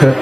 तीर्थ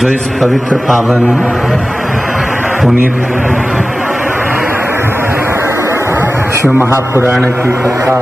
जो इस पवित्र पावन पुनीत शिव महापुराण की कथा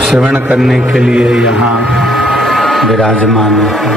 श्रवण करने के लिए यहाँ विराजमान है।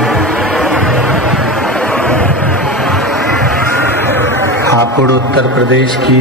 हापुड़ उत्तर प्रदेश की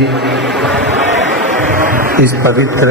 इस पवित्र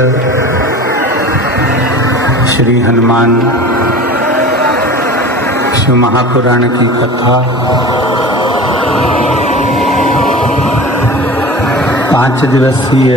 श्री हनुमान शिव महापुराण की कथा 5 दिवसीय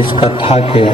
इस कथा के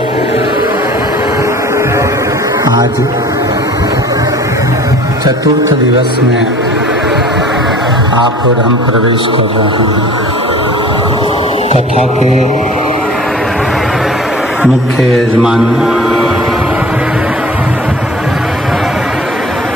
आज चतुर्थ दिवस में आप और हम प्रवेश कर रहे हैं। कथा के मुख्य यजमान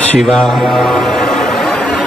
शिवा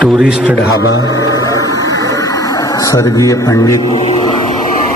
टूरिस्ट ढाबा स्वर्गीय पंडित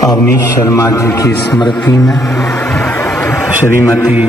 अवनीश शर्मा जी की स्मृति में श्रीमती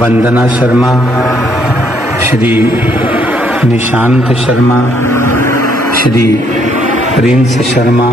वंदना शर्मा, श्री निशांत शर्मा, श्री प्रिंस शर्मा,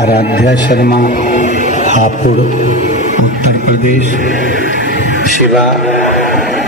आराध्या शर्मा, हापुड़ उत्तर प्रदेश शिवा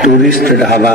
टूरिस्ट ढाबा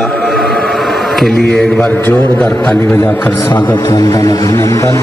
के लिए एक बार जोरदार ताली बजाकर स्वागत वंदन अभिनंदन।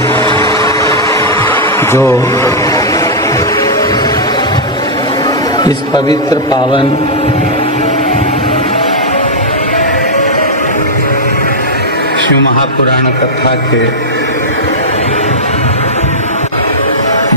जो इस पवित्र पावन शिव महापुराण कथा के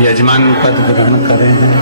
यजमान पद ग्रहण करे हैं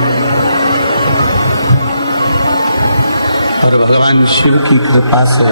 और भगवान शिव की कृपा से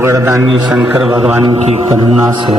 वरदानी शंकर भगवान की करुणा से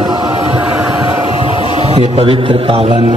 ये पवित्र पावन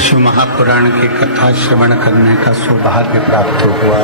शिव महापुराण की कथा श्रवण करने का सौभाग्य प्राप्त हुआ।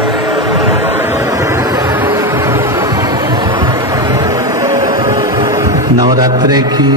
नवरात्रि की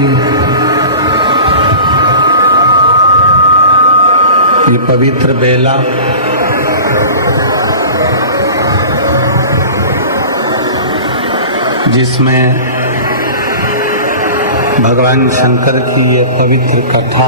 ये पवित्र बेला जिसमें भगवान शंकर की ये पवित्र कथा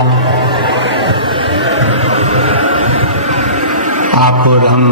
आप और हम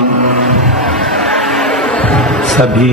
सभी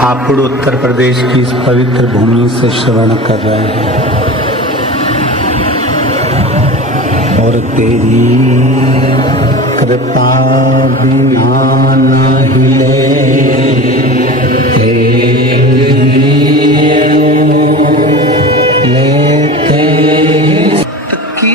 हापुड़ उत्तर प्रदेश की इस पवित्र भूमि से श्रवण कर रहे हैं। और तेरी कृपा बिना न हिले की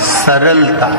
सरलता।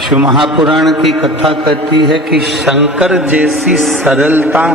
शिव महापुराण की कथा कहती है कि शंकर जैसी सरलता,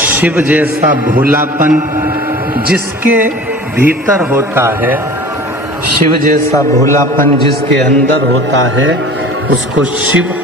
शिव जैसा भोलापन जिसके भीतर होता है, शिव जैसा भोलापन जिसके अंदर होता है, उसको शिव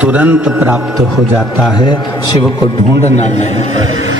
तुरंत प्राप्त हो जाता है। शिव को ढूंढना नहीं पड़ता।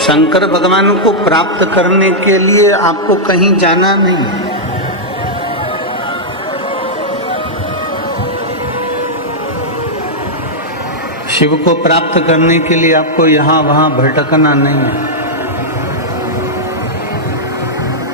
शंकर भगवान को प्राप्त करने के लिए आपको कहीं जाना नहीं है। शिव को प्राप्त करने के लिए आपको यहाँ वहाँ भटकना नहीं है।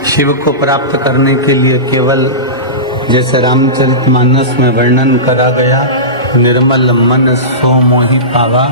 शिव को प्राप्त करने के लिए केवल जैसे रामचरितमानस में वर्णन करा गया, निर्मल मन सो मोहि पावा,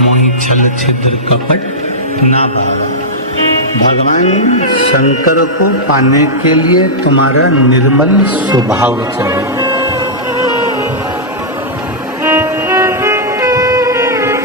मोहि छल छिद्र कपट ना भावा। भगवान शंकर को पाने के लिए तुम्हारा निर्मल स्वभाव चाहिए।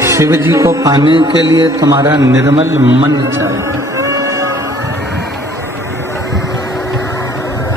शिव जी को पाने के लिए तुम्हारा निर्मल मन चाहिए।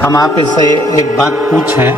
हम आप से एक बात पूछें,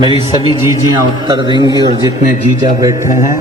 मेरी सभी जीजियां उत्तर देंगी और जितने जीजा बैठे हैं,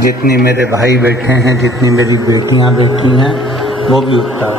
जितनी मेरे भाई बैठे हैं, जितनी मेरी बेटियां बैठी हैं, वो भी उत्तर।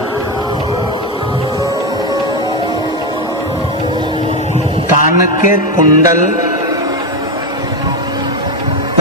कान के कुंडल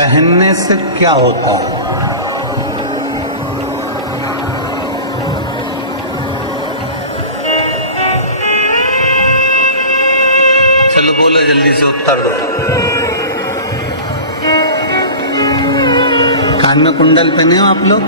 पहनने से क्या होता है? चलो बोलो, जल्दी से उत्तर दो। कान में कुंडल पहने हो आप लोग?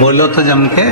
बोलो तो जम के।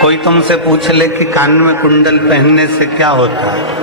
कोई तुमसे पूछ ले कि कान में कुंडल पहनने से क्या होता है?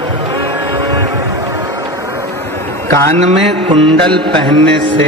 कान में कुंडल पहनने से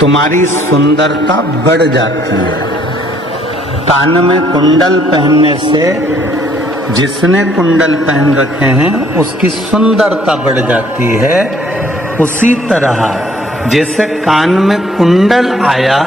तुम्हारी सुंदरता बढ़ जाती है। कान में कुंडल पहनने से जिसने कुंडल पहन रखे हैं उसकी सुंदरता बढ़ जाती है। उसी तरह जैसे कान में कुंडल आया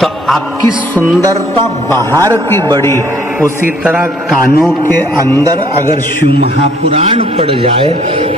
तो आपकी सुंदरता बाहर की बढ़ी, उसी तरह कानों के अंदर अगर शिव महापुराण पड़ जाए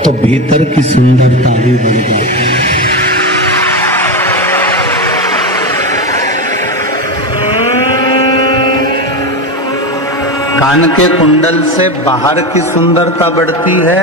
तो भीतर की सुंदरता भी बढ़ जाती है। कान के कुंडल से बाहर की सुंदरता बढ़ती है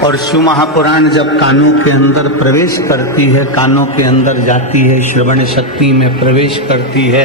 और शिव महापुराण जब कानों के अंदर प्रवेश करती है, कानों के अंदर जाती है, श्रवण शक्ति में प्रवेश करती है,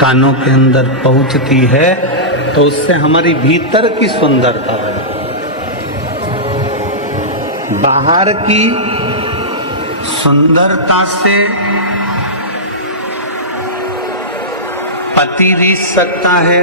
कानों के अंदर पहुंचती है, तो उससे हमारी भीतर की सुंदरता बढ़ती है। बाहर की सुंदरता से पति रीझ सकता है,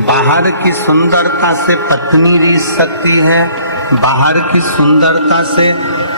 बाहर की सुंदरता से पत्नी रीझ सकती है, बाहर की सुंदरता से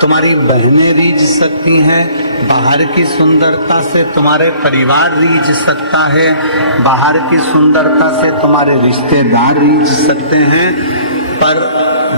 तुम्हारी बहनें रीझ सकती हैं, बाहर की सुंदरता से तुम्हारे परिवार रीझ सकता है, बाहर की सुंदरता से तुम्हारे रिश्तेदार रीझ सकते हैं, पर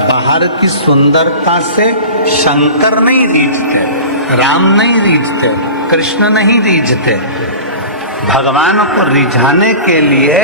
बाहर की सुंदरता से शंकर नहीं रीझते, राम नहीं रीझते, कृष्ण नहीं रीझते। भगवान को रिझाने के लिए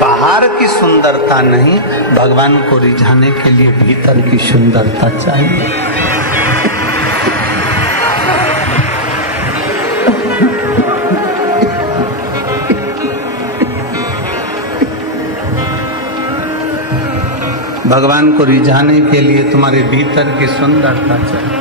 बाहर की सुंदरता नहीं, भगवान को रिझाने के लिए भीतर की सुंदरता चाहिए। भगवान को रिझाने के लिए तुम्हारे भीतर की सुंदरता चाहिए।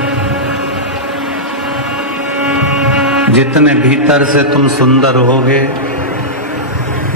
जितने भीतर से तुम सुंदर होगे,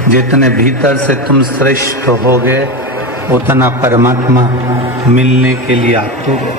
जितने भीतर से तुम श्रेष्ठ होगे, उतना परमात्मा मिलने के लिए आतुर हो,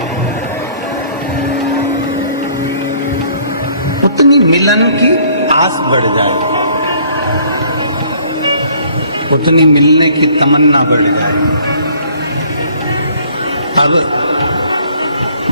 उतनी मिलन की आस बढ़ जाएगी, उतनी मिलने की तमन्ना बढ़ जाएगी। अब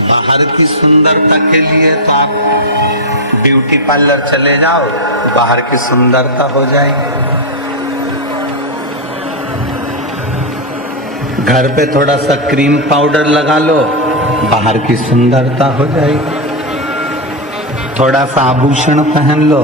बाहर की सुंदरता के लिए तो आप ब्यूटी पार्लर चले जाओ, बाहर की सुंदरता हो जाएगी। घर पे थोड़ा सा क्रीम पाउडर लगा लो, बाहर की सुंदरता हो जाएगी। थोड़ा सा आभूषण पहन लो,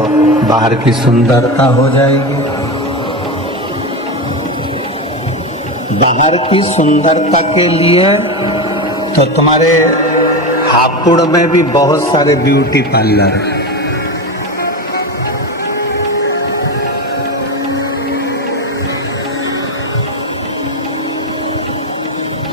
बाहर की सुंदरता हो जाएगी। बाहर की सुंदरता के लिए तो तुम्हारे हापुड़ में भी बहुत सारे ब्यूटी पार्लर हैं।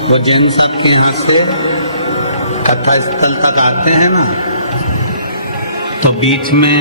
वो जैन साहब के यहाँ से कथा स्थल तक आते हैं ना, तो बीच में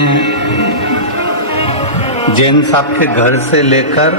जैन साहब के घर से लेकर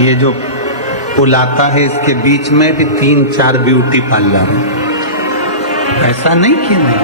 ये जो पुल आता है, इसके बीच में भी 3-4 ब्यूटी पार्लर है। ऐसा नहीं कि नहीं।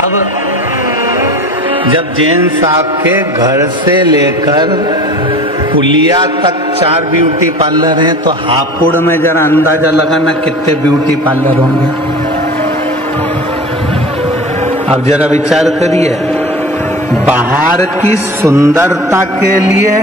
अब जब जैन साहब के घर से लेकर पुलिया तक 4 ब्यूटी पार्लर हैं, तो हापुड़ में जरा अंदाजा लगाना कितने ब्यूटी पार्लर होंगे। अब जरा विचार करिए, बाहर की सुंदरता के लिए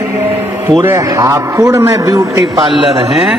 पूरे हापुड़ में ब्यूटी पार्लर हैं।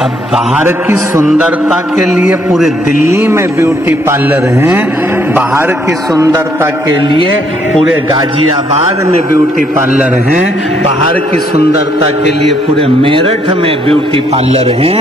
अब बाहर की सुंदरता के लिए पूरे दिल्ली में ब्यूटी पार्लर हैं, बाहर की सुंदरता के लिए पूरे गाजियाबाद में ब्यूटी पार्लर हैं, बाहर की सुंदरता के लिए पूरे मेरठ में ब्यूटी पार्लर हैं,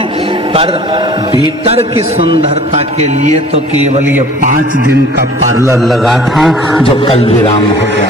पर भीतर की सुंदरता के लिए तो केवल ये 5 दिन का पार्लर लगा था, जो कल विराम हो गया।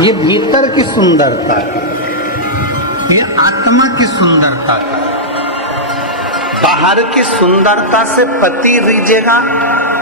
ये भीतर की सुंदरता है, ये आत्मा की सुंदरता है। बाहर की सुंदरता से पति रीझेगा,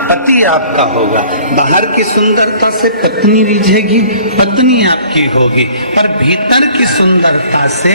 पति आपका होगा। बाहर की सुंदरता से पत्नी रीझेगी, पत्नी आपकी होगी। पर भीतर की सुंदरता से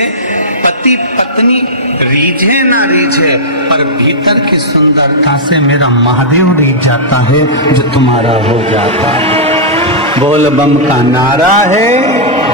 पति पत्नी रीझे ना रीझे, पर भीतर की सुंदरता से मेरा महादेव रीझ जाता है, जो तुम्हारा हो जाता है। बोल बम का नारा है।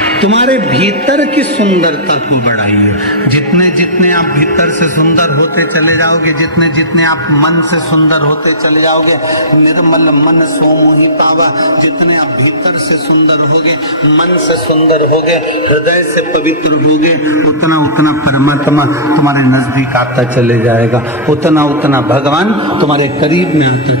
तुम्हारे भीतर की सुंदरता को बढ़ाइए। जितने जितने आप भीतर से सुंदर होते चले जाओगे, जितने जितने आप मन से सुंदर होते चले जाओगे, निर्मल मन सो मोहि पावा, जितने आप भीतर से सुंदर होगे, मन से सुंदर होगे, हृदय से पवित्र होगे, उतना उतना परमात्मा तुम्हारे नजदीक आता चले जाएगा, उतना उतना भगवान तुम्हारे करीब में आता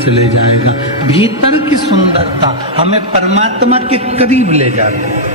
चले जाएगा। भीतर की सुंदरता हमें परमात्मा के करीब ले जाती है।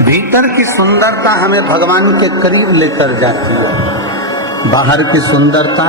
भीतर की सुंदरता हमें भगवान के करीब लेकर जाती है, बाहर की सुंदरता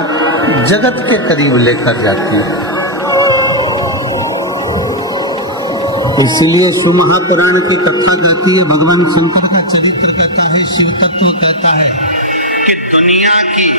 जगत के करीब लेकर जाती है। इसलिए शिव महापुराण की कथा कहती है, भगवान शंकर का चरित्र कहता है, शिव तत्व कहता है कि दुनिया की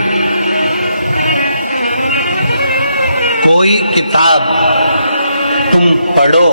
कोई किताब तुम पढ़ो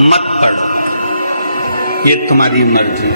मत पढ़ो, ये तुम्हारी मर्जी।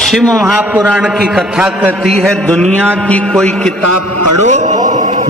शिव महापुराण की कथा कहती है, दुनिया की कोई किताब पढ़ो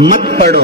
मत पढ़ो,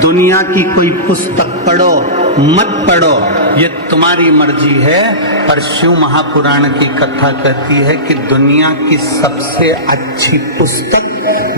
दुनिया की कोई पुस्तक पढ़ो मत पढ़ो, ये तुम्हारी मर्जी है। पर शिव महापुराण की कथा कहती है कि दुनिया की सबसे अच्छी पुस्तक,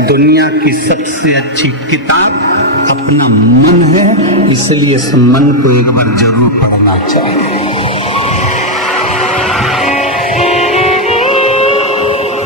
दुनिया की सबसे अच्छी किताब अपना मन है। इसलिए इस मन को एक बार जरूर पढ़ना चाहिए।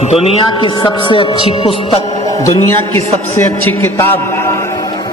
दुनिया की सबसे अच्छी पुस्तक, दुनिया की सबसे अच्छी किताब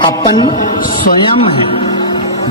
अपन स्वयं है।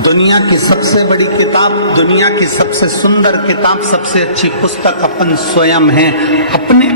दुनिया की सबसे बड़ी किताब, दुनिया की सबसे सुंदर किताब, सबसे अच्छी पुस्तक अपन स्वयं है। अपने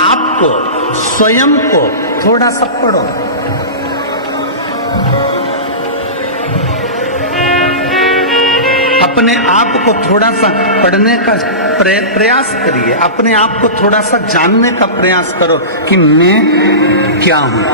आप को, स्वयं को थोड़ा सा पढ़ो। अपने आप को थोड़ा सा पढ़ने का प्रयास करिए, अपने आप को थोड़ा सा जानने का प्रयास करो कि मैं क्या हूं।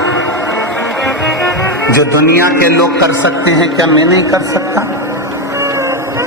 जो दुनिया के लोग कर सकते हैं, क्या मैं नहीं कर सकता?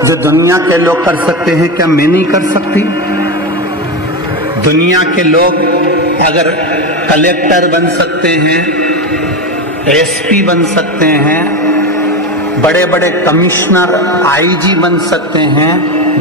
जो दुनिया के लोग कर सकते हैं, क्या मैं नहीं कर सकती? दुनिया के लोग अगर कलेक्टर बन सकते हैं, एसपी बन सकते हैं, बड़े बड़े कमिश्नर आईजी बन सकते हैं,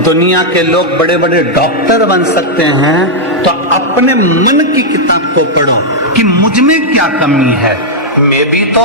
दुनिया के लोग बड़े बड़े डॉक्टर बन सकते हैं, तो अपने मन की किताब को पढ़ो कि मुझ में क्या कमी है। मैं भी तो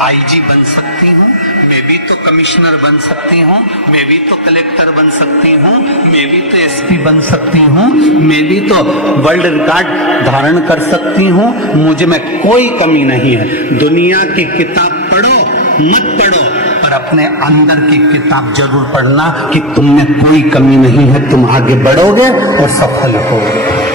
आईजी बन सकती हूँ, मैं भी तो कमिश्नर बन सकती हूँ, मैं भी तो कलेक्टर बन सकती हूँ, मैं भी तो एसपी बन सकती हूँ, मैं भी तो वर्ल्ड रिकॉर्ड धारण कर सकती हूँ, मुझ में कोई कमी नहीं है। दुनिया की किताब पढ़ो मत पढ़ो, पर अपने अंदर की किताब जरूर पढ़ना कि तुम में कोई कमी नहीं है, तुम आगे बढ़ोगे और सफल होगे।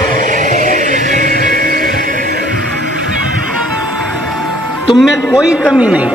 तुम में कोई कमी नहीं।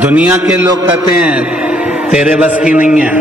दुनिया के लोग कहते हैं तेरे बस की नहीं है,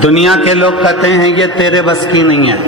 दुनिया के लोग कहते हैं ये तेरे बस की नहीं है।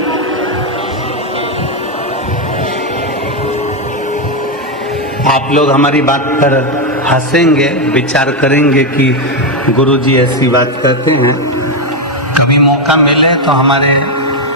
आप लोग हमारी बात पर हंसेंगे, विचार करेंगे कि गुरुजी ऐसी बात कहते हैं। कभी मौका मिले तो हमारे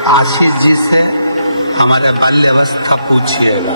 आशीष जी से हमारे बाल्यावस्था पूछिएगा।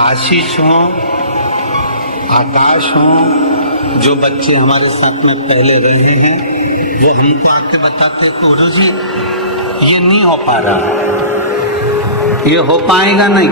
आशीष हो, आकाश हो, जो बच्चे हमारे साथ में पहले रहे हैं, वो हमको आके बताते गुरुजी ये नहीं हो पा रहा, ये हो पाएगा नहीं।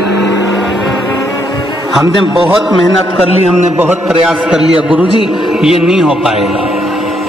हमने बहुत मेहनत कर ली, हमने बहुत प्रयास कर लिया, गुरुजी ये नहीं हो पाएगा।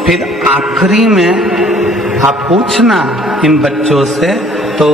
फिर आखिरी में आप पूछना इन बच्चों से, तो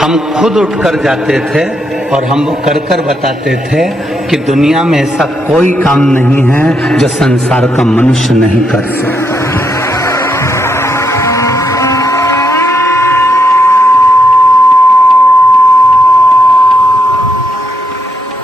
हम खुद उठकर जाते थे और हम वो कर कर बताते थे कि दुनिया में ऐसा कोई काम नहीं है जो संसार का मनुष्य नहीं कर सकता।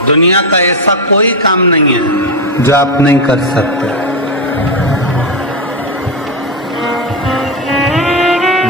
दुनिया का ऐसा कोई काम नहीं है जो आप नहीं कर सकते।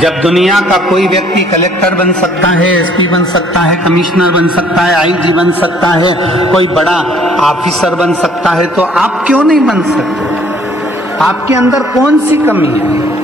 जब दुनिया का कोई व्यक्ति कलेक्टर बन सकता है, एसपी बन सकता है, कमिश्नर बन सकता है, आईजी बन सकता है, कोई बड़ा ऑफिसर बन सकता है, तो आप क्यों नहीं बन सकते? आपके अंदर कौन सी कमी है?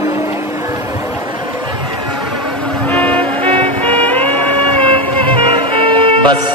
बस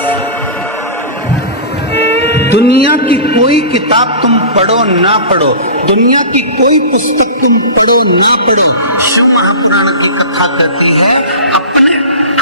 दुनिया की कोई किताब तुम पढ़ो ना पढ़ो, दुनिया की कोई पुस्तक तुम पढ़ो ना पढ़ो, शिव महापुराण की कथा कहती है अपने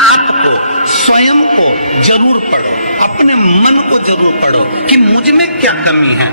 आप को, स्वयं को जरूर पढ़ो, अपने मन को जरूर पढ़ो कि मुझ में क्या कमी है।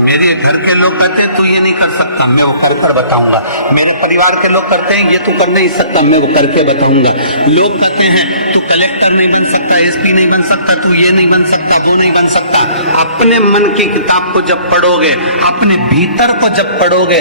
मेरे घर के लोग कहते हैं तू ये नहीं कर सकता, मैं वो कर कर बताऊंगा। मेरे परिवार के लोग कहते हैं ये तू कर नहीं सकता, मैं वो करके बताऊंगा। लोग कहते हैं तू कलेक्टर नहीं बन सकता, एसपी नहीं बन सकता, तू ये नहीं बन सकता, वो नहीं बन सकता। अपने मन की किताब को जब पढ़ोगे, अपने भीतर को जब पढ़ोगे,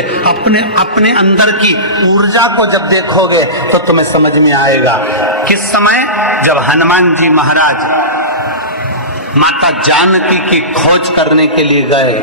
अपने अंदर की ऊर्जा को जब देखोगे तो तुम्हें समझ में आएगा। किस समय? जब हनुमान जी महाराज माता जानकी की खोज करने के लिए गए,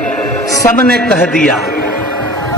सबने कह दिया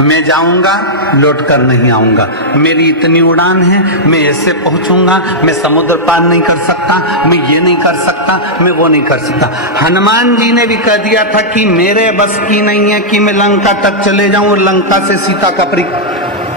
मैं जाऊंगा, लौट कर नहीं आऊंगा, मेरी इतनी उड़ान है, मैं ऐसे पहुंचूंगा, मैं समुद्र पार नहीं कर सकता, मैं ये नहीं कर सकता, मैं वो नहीं कर सकता। हनुमान जी ने भी कह दिया था कि मेरे बस की नहीं है कि मैं लंका तक चले जाऊं और लंका से सीता का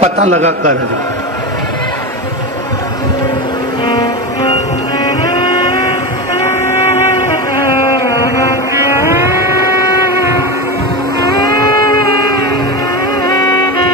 पता लगा कर।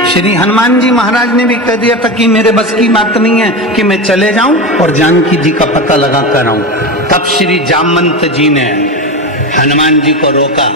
श्री हनुमान जी महाराज ने भी कह दिया था कि मेरे बस की बात नहीं है कि मैं चले जाऊं और जानकी जी का पता लगा कर आऊं। तब श्री जामवंत जी ने हनुमान जी को रोका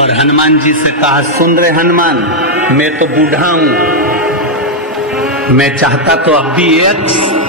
और हनुमान जी से कहा, सुन रहे हनुमान, मैं तो बूढ़ा हूं, मैं चाहता तो अब भी एक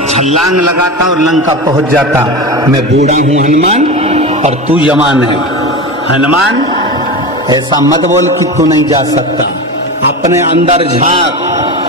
छलांग लगाता और लंका पहुंच जाता। मैं बूढ़ा हूं हनुमान और तू जवान है। हनुमान ऐसा मत बोल कि तू नहीं जा सकता। अपने अंदर झांक,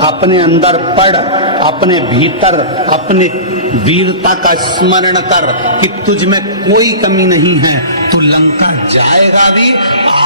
अपने अंदर पढ़, अपने भीतर अपने वीरता का स्मरण कर कि तुझ में कोई कमी नहीं है। तू लंका जाएगा भी,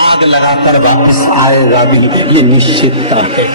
आग लगाकर वापस आएगा भी, ये निश्चितता है।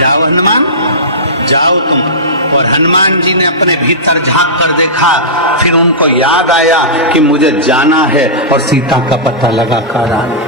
जाओ हनुमान, जाओ तुम। और हनुमान जी ने अपने भीतर झांक कर देखा, फिर उनको याद आया कि मुझे जाना है और सीता का पता लगा कर आना।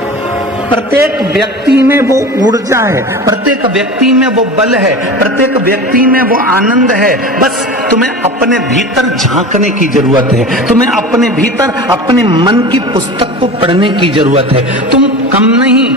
प्रत्येक व्यक्ति में वो ऊर्जा है, प्रत्येक व्यक्ति में वो बल है, प्रत्येक व्यक्ति में वो आनंद है। बस तुम्हें अपने भीतर झांकने की जरूरत है, तुम्हें अपने भीतर अपने मन की पुस्तक को पढ़ने की जरूरत है। तुम कम नहीं,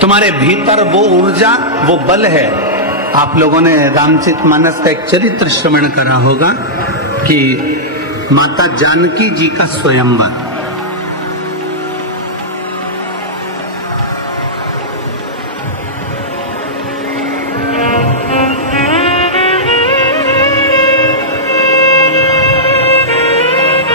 तुम्हारे भीतर वो ऊर्जा, वो बल है। आप लोगों ने रामचरितमानस का एक चरित्र श्रवण करा होगा कि माता जानकी जी का स्वयंवर।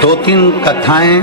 दो तीन कथाएं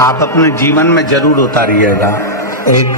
आप अपने जीवन में जरूर उतारिएगा। एक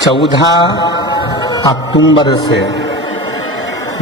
14 अक्टूबर से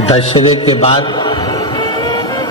दशहरे के बाद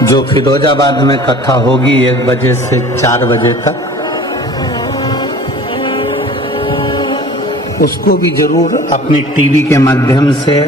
जो फिरोजाबाद में कथा होगी 1 बजे से 4 बजे तक, उसको भी जरूर अपनी टीवी के माध्यम से,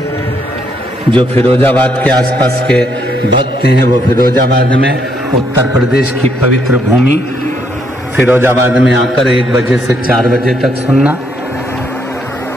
जो फिरोजाबाद के आसपास के भक्त हैं वो फिरोजाबाद में, उत्तर प्रदेश की पवित्र भूमि फिरोजाबाद में आकर 1 बजे से 4 बजे तक सुनना।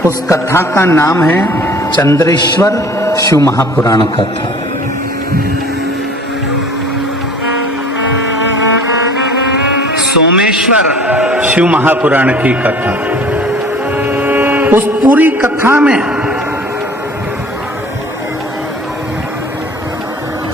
उस कथा का नाम है चंद्रेश्वर शिव महापुराण कथा। सोमेश्वर शिव महापुराण की कथा। उस पूरी कथा में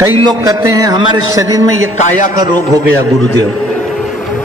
कई लोग कहते हैं हमारे शरीर में ये काया का रोग हो गया गुरुदेव,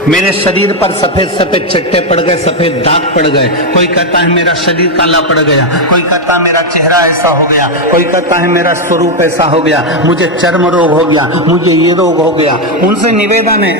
मेरे शरीर पर सफेद सफेद चट्टे पड़ गए, सफेद दाग पड़ गए। कोई कहता है मेरा शरीर काला पड़ गया, कोई कहता है मेरा चेहरा ऐसा हो गया, कोई कहता है मेरा स्वरूप ऐसा हो गया, मुझे चर्म रोग हो गया, मुझे ये रोग हो गया। उनसे निवेदन है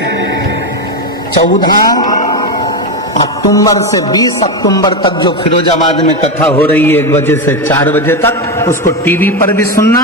14 अक्टूबर से 20 अक्टूबर तक जो फिरोजाबाद में कथा हो रही है 1 बजे से 4 बजे तक, उसको टीवी पर भी सुनना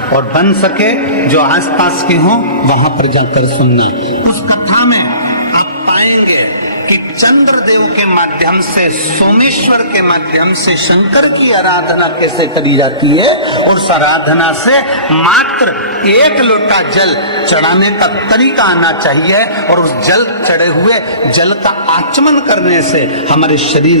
और बन सके जो आसपास के हों वहां पर जाकर सुनना। उस कथा में आप पाएंगे कि चंद्रदेव के माध्यम से, सोमेश्वर के माध्यम से शंकर की आराधना कैसे करी जाती है। और उस आराधना से मात्र 1 लोटा जल चढ़ाने का तरीका आना चाहिए और उस जल चढ़े हुए जल का आचमन करने से हमारे शरीर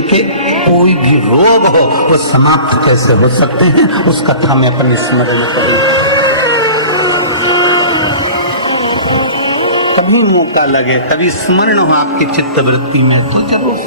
के कोई भी रोग हो वो समाप्त कैसे हो सकते हैं, उस कथा में अपन स्मरण करें। कभी मौका लगे, कभी स्मरण हो आपकी चित्त वृत्ति में तो जरूर।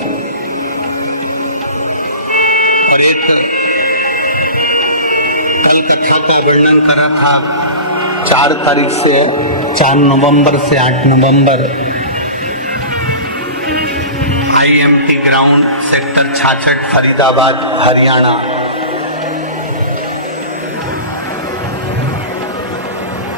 और एक कल कथा का वर्णन करा था 4 तारीख से 4 नवंबर से 8 नवंबर IMT ground sector 66 Faridabad Haryana.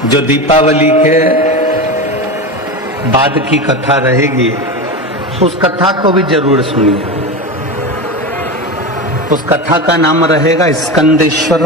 जो दीपावली के बाद की कथा रहेगी उस कथा को भी जरूर सुनिए। उस कथा का नाम रहेगा स्कंदेश्वर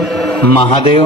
महादेव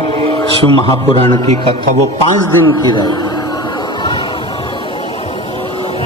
शिव महापुराण की कथा। वो 5 दिन की रहेगी,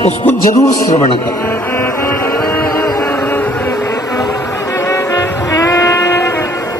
उसको जरूर श्रवण करें।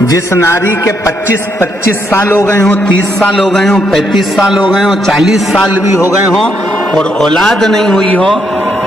जिस नारी के 25 साल हो गए हो, 30 साल हो गए हो, 35 साल हो गए हो, 40 साल भी हो गए हो और औलाद नहीं हुई हो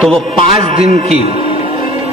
तो वो 5 दिन की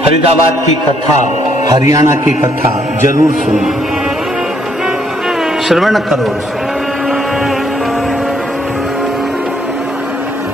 फरीदाबाद की कथा, हरियाणा की कथा जरूर सुनो, श्रवण करो।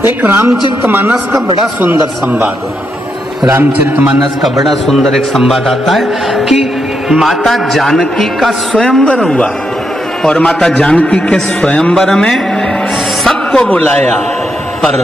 एक रामचरितमानस का बड़ा सुंदर संवाद है। रामचरितमानस का बड़ा सुंदर एक संवाद आता है कि माता जानकी का स्वयंवर हुआ और माता जानकी के स्वयंवर में सबको बुलाया, पर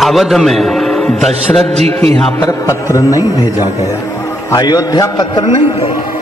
अवध में दशरथ जी के यहाँ पर पत्र नहीं भेजा गया, अयोध्या पत्र नहीं गया।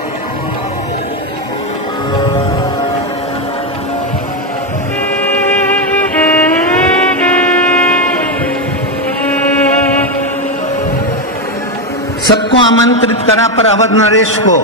सबको आमंत्रित करा पर अवध नरेश को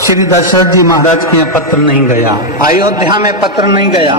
श्री दशरथ जी महाराज के यहाँ पत्र नहीं गया, अयोध्या में पत्र नहीं गया।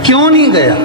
क्यों नहीं गया?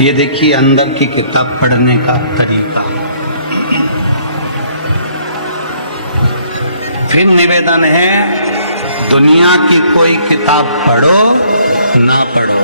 ये देखिए अंदर की किताब पढ़ने का तरीका। फिर निवेदन है, दुनिया की कोई किताब पढ़ो ना पढ़ो,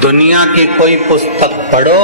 दुनिया की कोई पुस्तक पढ़ो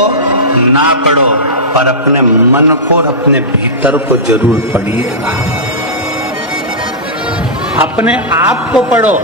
ना पढ़ो, पर अपने मन को और अपने भीतर को जरूर पढ़िएगा। अपने आप को पढ़ो,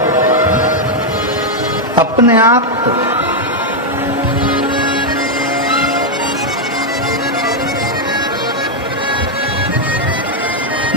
अपने आप को।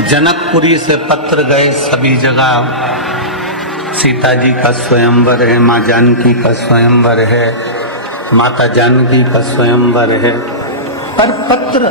जनकपुरी से पत्र गए सभी जगह, सीता जी का स्वयंवर है, माँ जानकी का स्वयंवर है, माता जानकी का स्वयंवर है, पर पत्र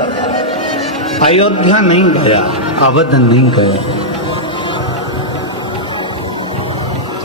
अयोध्या नहीं गया, अवध नहीं गया,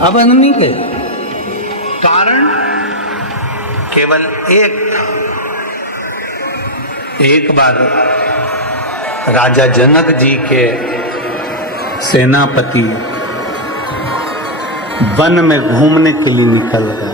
अवध नहीं गए। कारण केवल एक बार राजा जनक जी के सेनापति वन में घूमने के लिए निकल गए।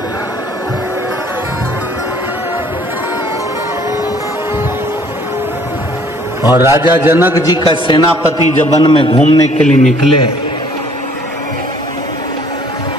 और राजा जनक जी का सेनापति जब वन में घूमने के लिए निकले,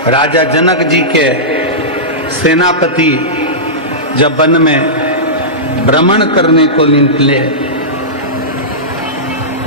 राजा जनक जी के सेनापति जब वन में भ्रमण करने को निकले,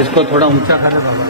इसको थोड़ा ऊंचा करे बाबा,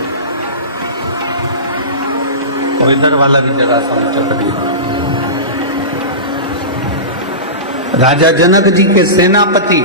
और इधर वाला भी जगह सा ऊंचा करिए। राजा जनक जी के सेनापति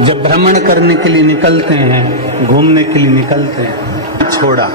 जब भ्रमण करने के लिए निकलते हैं, घूमने के लिए निकलते हैं, छोड़ा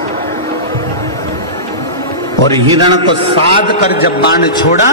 और हिरण को साध कर जब बाण छोड़ा,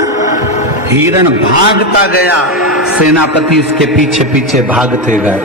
हिरण भागता गया, सेनापति उसके पीछे पीछे भागते गए।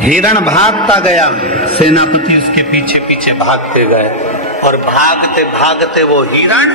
हिरण भागता गया, सेनापति उसके पीछे पीछे भागते गए। और भागते भागते वो हिरण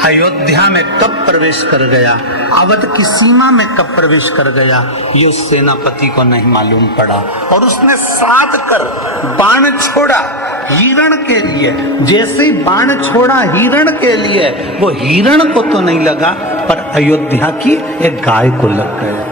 अयोध्या में कब प्रवेश कर गया, अवध की सीमा में कब प्रवेश कर गया, ये उस सेनापति को नहीं मालूम पड़ा। और उसने साध कर बाण छोड़ा हिरण के लिए। जैसे ही बाण छोड़ा हिरण के लिए, वो हिरण को तो नहीं लगा, पर अयोध्या की एक गाय को लग गया।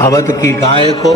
अवध की गाय को,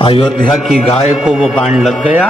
अयोध्या की गाय को वो बाण लग गया।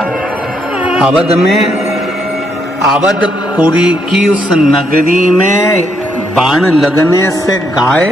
अवधपुरी की उस नगरी में बाण लगने से गाय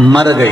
मर गई,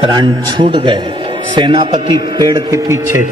प्राण छूट गए। सेनापति पेड़ के पीछे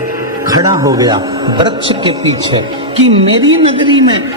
खड़ा हो गया, वृक्ष के पीछे, कि मेरी नगरी में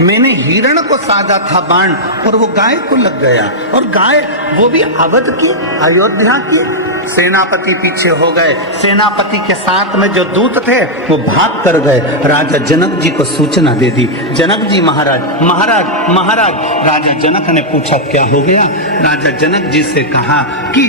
मैंने हिरण को साधा था बाण और वो गाय को लग गया। और गाय वो भी अवध की, अयोध्या की। सेनापति पीछे हो गए। सेनापति के साथ में जो दूत थे वो भाग कर गए। राजा जनक जी को सूचना दे दी। जनक जी महाराज महाराज महाराज। राजा जनक ने पूछा क्या हो गया। राजा जनक जी से कहा कि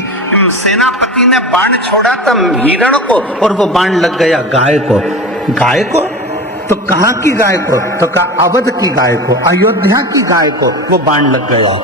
सेनापति ने बाण छोड़ा था हिरण को और वो बाण लग गया गाय को। गाय को? तो कहाँ की गाय को? तो कहा अवध की गाय को, अयोध्या की गाय को वो बाण लग गया।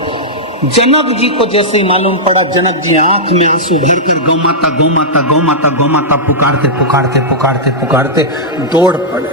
जनक जी को जैसे ही मालूम पड़ा, जनक जी आंख में आंसू भरकर गौ माता गौ माता गौ माता गौ माता पुकारते पुकारते पुकारते पुकारते दौड़ पड़े।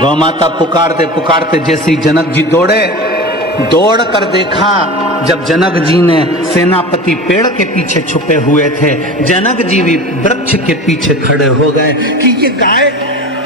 गौ माता पुकारते पुकारते जैसे ही जनक जी दौड़े, दौड़ कर देखा, जब जनक जी ने, सेनापति पेड़ के पीछे छुपे हुए थे, जनक जी भी वृक्ष के पीछे खड़े हो गए कि ये गाय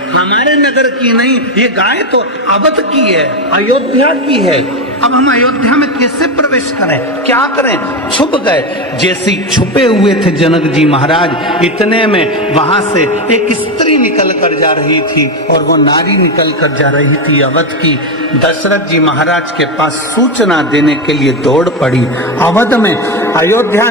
हमारे नगर की नहीं, ये गाय तो अवध की है, अयोध्या की है। अब हम अयोध्या में कैसे प्रवेश करें, क्या करें? छुप गए। जैसे छुपे हुए थे जनक जी महाराज, इतने में वहां से एक स्त्री निकल कर जा रही थी और वो नारी निकल कर जा रही थी अवध की। दशरथ जी महाराज के पास सूचना देने के लिए दौड़ पड़ी। अवध में अयोध्या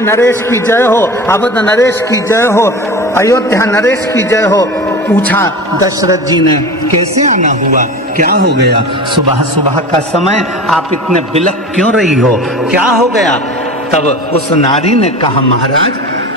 नरेश की जय हो, अवध नरेश की जय हो, अयोध्या नरेश की जय हो। पूछा दशरथ जी ने कैसे आना हुआ, क्या हो गया? सुबह सुबह का समय आप इतने बिलख क्यों रही हो, क्या हो गया? तब उस नारी ने कहा महाराज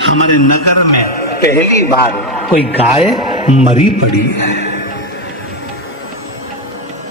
हमारे नगर में पहली बार कोई गाय मरी पड़ी है।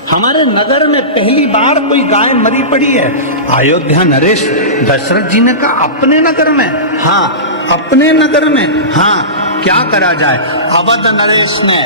हमारे नगर में पहली बार कोई गाय मरी पड़ी है। अयोध्या नरेश, दशरथ जी ने कहा अपने नगर में? हाँ अपने नगर में। हाँ क्या करा जाए? अवध नरेश ने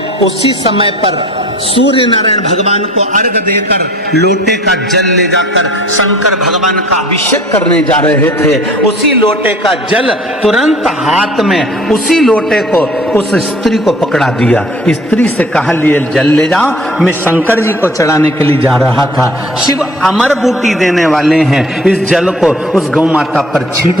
उसी समय पर सूर्य नारायण भगवान को अर्घ देकर लोटे का जल ले जाकर शंकर भगवान का अभिषेक करने जा रहे थे। उसी लोटे का जल तुरंत हाथ में, उसी लोटे को उस स्त्री को पकड़ा दिया। स्त्री से कहा लिए जल ले जाओ, मैं शंकर जी को चढ़ाने के लिए जा रहा था। शिव अमर बूटी देने वाले हैं, इस जल को उस गौ माता पर छींट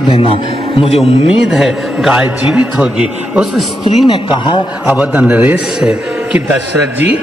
देना, मुझे उम्मीद है गाय जीवित होगी। उस स्त्री ने कहा अवध नरेश से कि दशरथ जी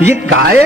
ये गाय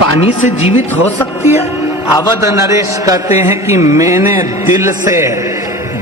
पानी से जीवित हो सकती है? अवध नरेश कहते हैं कि मैंने दिल से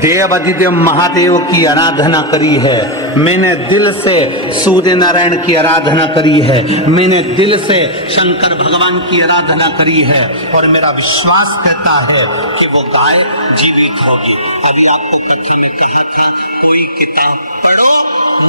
देव अधिदेव महादेव की आराधना करी है, मैंने दिल से सूर्य नारायण की आराधना करी है, मैंने दिल से शंकर भगवान की आराधना करी है और मेरा विश्वास कहता है कि वो गाय जीवित होगी। अभी आपको कथा में कहा था कोई किताब पढ़ो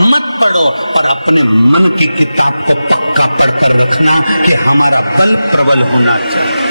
मत पढ़ो और अपने मन की किताब को पक्का पढ़कर रखना कि हमारा बल प्रबल होना चाहिए।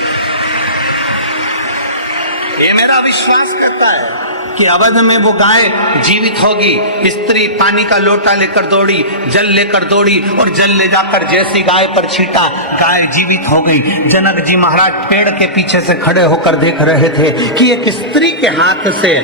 ये मेरा विश्वास करता है कि अवध में वो गाय जीवित होगी। स्त्री पानी का लोटा लेकर दौड़ी, जल लेकर दौड़ी और जल ले जाकर जैसी गाय पर छींटा, गाय जीवित हो गई। जनक जी महाराज पेड़ के पीछे से खड़े होकर देख रहे थे कि एक स्त्री के हाथ से,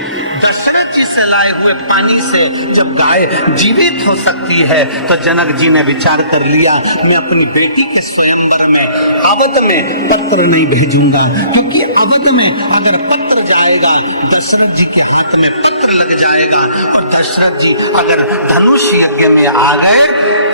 दशरथ जी से लाए हुए पानी से जब गाय जीवित हो सकती है, तो जनक जी ने विचार कर लिया मैं अपनी बेटी के स्वयंवर में अवध में पत्र नहीं भेजूंगा, क्योंकि अवध में अगर पत्र जाएगा दशरथ जी के हाथ में पत्र लग जाएगा और दशरथ जी अगर धनुष यज्ञ में आ गए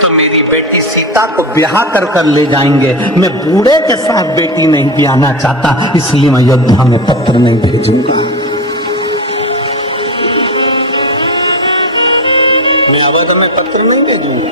तो मेरी बेटी सीता को ब्याह कर कर ले जाएंगे। मैं बूढ़े के साथ बेटी नहीं ब्याहना चाहता, इसलिए मैं अयोध्या में पत्र नहीं भेजूंगा। मैं अवध में पत्र नहीं भेजूंगा,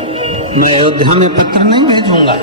मैं अयोध्या में पत्र नहीं भेजूंगा।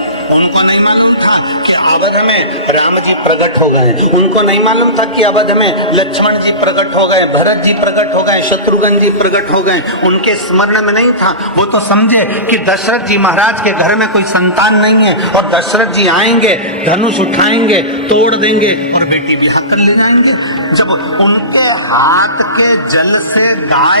उनको नहीं मालूम था कि अवध में राम जी प्रकट हो गए, उनको नहीं मालूम था कि अवध में लक्ष्मण जी प्रकट हो गए, भरत जी प्रकट हो गए, शत्रुघ्न जी प्रकट हो गए। उनके स्मरण में नहीं था। वो तो समझे कि दशरथ जी महाराज के घर में कोई संतान नहीं है और दशरथ जी आएंगे, धनुष उठाएंगे, तोड़ देंगे और बेटी ब्याह कर ले जाएंगे। जब उनके हाथ के जल से गाय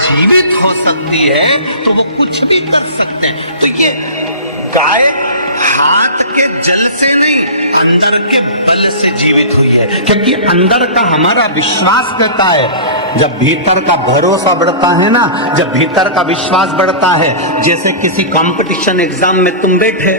जीवित हो सकती है तो वो कुछ भी कर सकते हैं। तो ये गाय हाथ के जल से नहीं, अंदर के बल से जीवित हुई है, क्योंकि अंदर का हमारा विश्वास कहता है। जब भीतर का भरोसा बढ़ता है ना, जब भीतर का विश्वास बढ़ता है, जैसे किसी कंपटीशन एग्जाम में तुम बैठे,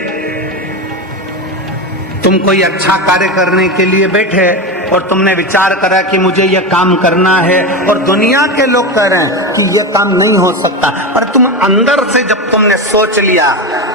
तुम कोई अच्छा कार्य करने के लिए बैठे और तुमने विचार करा कि मुझे यह काम करना है और दुनिया के लोग कह रहे हैं कि यह काम नहीं हो सकता, पर तुम अंदर से जब तुमने सोच लिया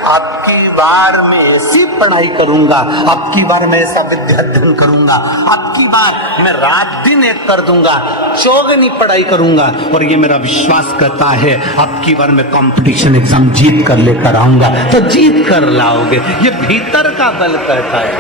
आपकी बार मैं ऐसी पढ़ाई करूंगा, आपकी बार मैं ऐसा विद्याध्ययन करूंगा, आपकी बार मैं रात दिन एक कर दूंगा, चौगनी पढ़ाई करूंगा और ये मेरा विश्वास करता है आपकी बार मैं कंपटीशन एग्जाम जीत कर लेकर आऊंगा, तो जीत कर लाओगे। ये भीतर का बल कहता है।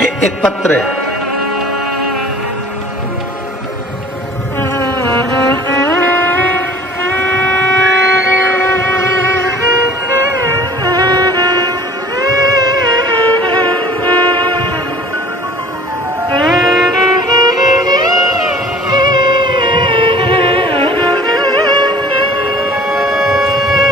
एक पत्र है,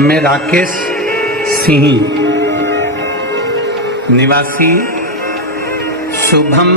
मैं राकेश सिंह, निवासी Shubham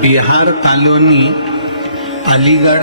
Bihar colony Aligarh,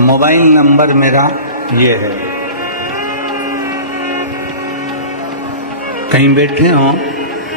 mobile number मेरा ये है। कहीं बैठे हो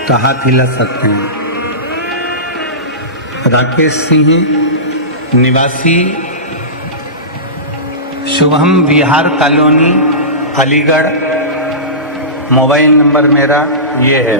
तो हाथ हिला सकते हैं। राकेश सिंह, निवासी Shubham Bihar colony Aligarh, mobile number मेरा ये है।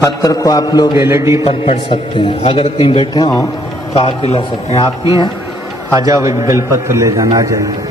पत्र को आप लोग एलईडी पर पढ़ सकते हैं। अगर कहीं बैठे हो तो आप ला सकते हैं। आप ही हैं, आ जाओ, एक बेलपत्र ले जाना, आ जाइए।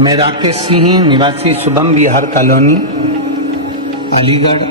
मैं राकेश सिंह, निवासी शुभम बिहार कॉलोनी अलीगढ़,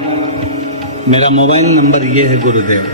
मेरा मोबाइल नंबर ये है। गुरुदेव,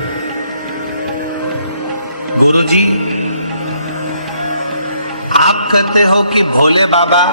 गुरुजी, आप कहते हो कि भोले बाबा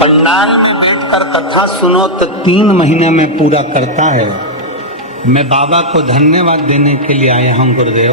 पंडाल में बैठकर कथा सुनो तो 3 महीने में पूरा करता है। मैं बाबा को धन्यवाद देने के लिए आया हूं। गुरुदेव,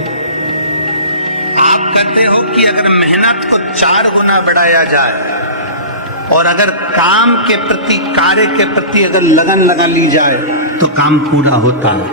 आप कहते हो कि अगर मेहनत को 4 गुना बढ़ाया जाए और अगर काम के प्रति, कार्य के प्रति अगर लगन लगा ली जाए तो काम पूरा होता है।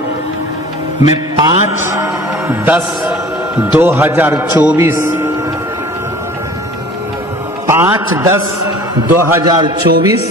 मैं 5/10/2024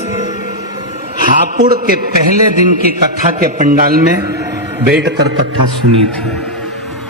हापुड़ के पहले दिन की कथा के पंडाल में बैठकर कथा सुनी थी।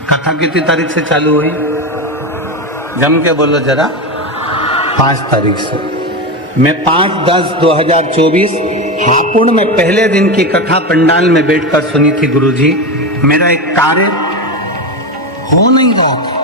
कथा कितनी तारीख से चालू हुई? जम के बोलो जरा। 5 तारीख से। मैं 5/10/2024 हापुड़ में पहले दिन की कथा पंडाल में बैठकर सुनी थी। गुरुजी, मेरा एक कार्य हो नहीं रहा था,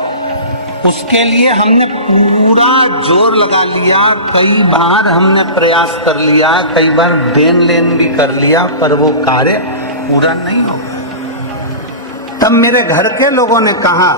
उसके लिए हमने पूरा जोर लगा लिया, कई बार हमने प्रयास कर लिया, कई बार देन लेन भी कर लिया, पर वो कार्य पूरा नहीं हो गया। तब मेरे घर के लोगों ने कहा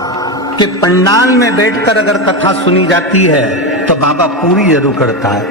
कि पंडाल में बैठकर अगर कथा सुनी जाती है तो बाबा पूरी जरूर करता है।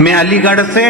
मैं अलीगढ़ से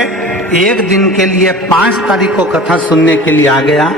एक दिन के लिए 5 तारीख को कथा सुनने के लिए आ गया।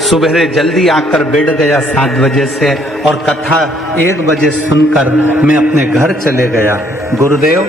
सुबह जल्दी आकर बैठ गया 7 बजे से, और कथा 1 बजे सुनकर मैं अपने घर चले गया। गुरुदेव,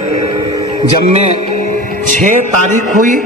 जब मैं 6 तारीख हुई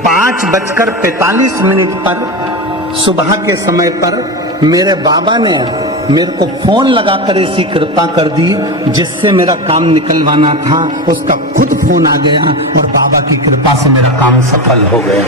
5:45 पर सुबह के समय पर मेरे बाबा ने मेरे को फोन लगाकर ऐसी कृपा कर दी, जिससे मेरा काम निकलवाना था उसका खुद फोन आ गया और बाबा की कृपा से मेरा काम सफल हो गया।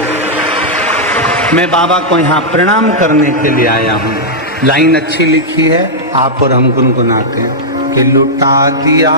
मैं बाबा को यहाँ प्रणाम करने के लिए आया हूँ। लाइन अच्छी लिखी है, आप और हम गुनगुनाते हैं कि लुटा दिया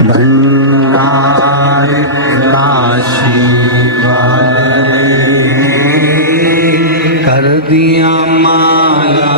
भंडार काशी वाले, कर दिया माला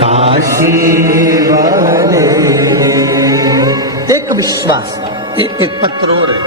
काशी वाले। एक विश्वास, एक पत्र और है,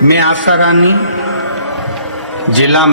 मैं आशा रानी, जिला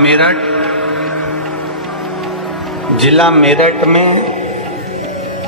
मेरठ में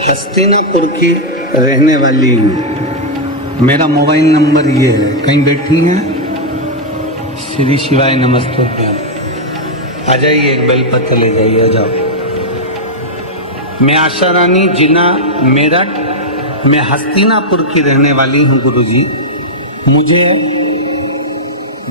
हस्तिनापुर की रहने वाली हूँ। मेरा मोबाइल नंबर ये है, कहीं बैठी हैं? श्री शिवाय नमस्ते। आ जाइए, एक बेलपत्र ले जाइए, आ जाओ। मैं आशा रानी, जिला मेरठ में हस्तिनापुर की रहने वाली हूँ। गुरुजी, मुझे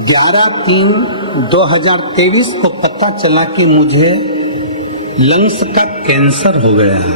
11/3/2023 को पता चला कि मुझे लंग्स का कैंसर हो गया है,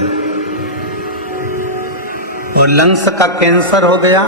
और लंग्स का कैंसर हो गया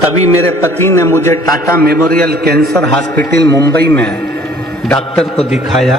तभी मेरे पति ने मुझे Tata memorial cancer hospital Mumbai में डॉक्टर को दिखाया।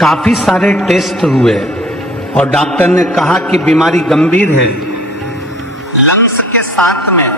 काफी सारे टेस्ट हुए और डॉक्टर ने कहा कि बीमारी गंभीर है, लंग्स के साथ में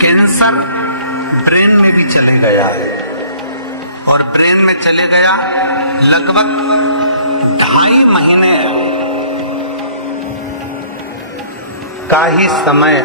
कैंसर ब्रेन में भी चले गया है, और ब्रेन में चले गया लगभग 2.5 महीने का ही समय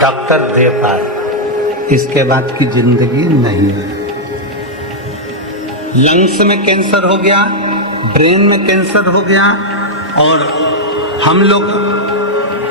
डॉक्टर दे पाए, इसके बाद की जिंदगी नहीं है। लंग्स में कैंसर हो गया, ब्रेन में कैंसर हो गया, और हम लोग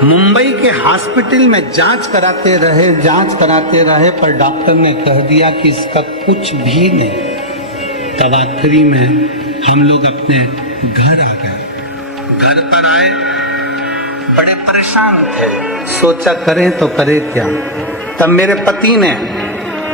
मुंबई के हॉस्पिटल में जांच कराते रहे, पर डॉक्टर ने कह दिया कि इसका कुछ भी नहीं। तब आखिरी में हम लोग अपने घर आ गए। घर पर आए, बड़े परेशान थे, सोचा करें तो करें क्या। तब मेरे पति ने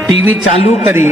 टीवी चालू करी,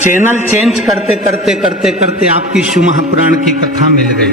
चैनल चेंज करते आपकी शिव महापुराण की कथा मिल गई।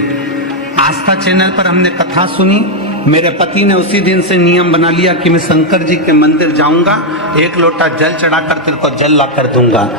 आस्था चैनल पर हमने कथा सुनी। मेरे पति ने उसी दिन से नियम बना लिया कि मैं शंकर जी के मंदिर जाऊंगा, 1 लोटा जल चढ़ाकर तेरे को जल ला कर दूंगा।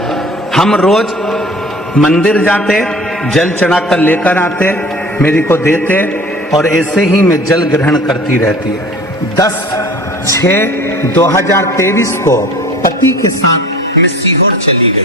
हम रोज मंदिर जाते, जल चढ़ाकर लेकर आते, मेरी को देते, और ऐसे ही मैं जल ग्रहण करती रहती। 10/6/2023 को पति के साथ मैं सीहोर चली गई।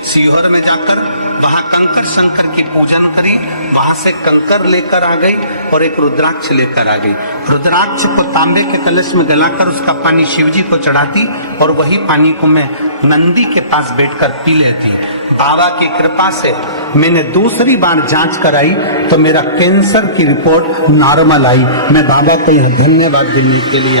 सीहोर में जाकर वहां कंकर शंकर की पूजन करी, वहां से कंकर लेकर आ गई और एक रुद्राक्ष लेकर आ गई। रुद्राक्ष को तांबे के कलश में गलाकर उसका पानी शिव जी को चढ़ाती, और वही पानी को मैं नंदी के पास बैठकर पी लेती। बाबा की कृपा से मैंने दूसरी बार जांच कराई तो मेरा कैंसर की रिपोर्ट नॉर्मल आई। मैं बाबा को यह धन्यवाद देने के लिए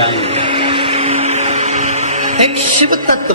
आई। एक शिव तत्व,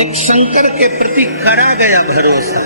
एक शंकर के प्रति करा गया भरोसा,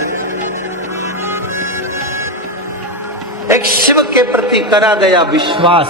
एक शिव के प्रति करा गया विश्वास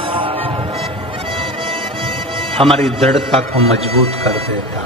हमारी दृढ़ता को मजबूत कर देता,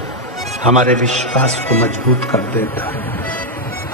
हमारे विश्वास को मजबूत कर देता,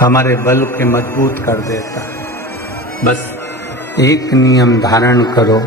हमारे बल के मजबूत कर देता। बस एक नियम धारण करो,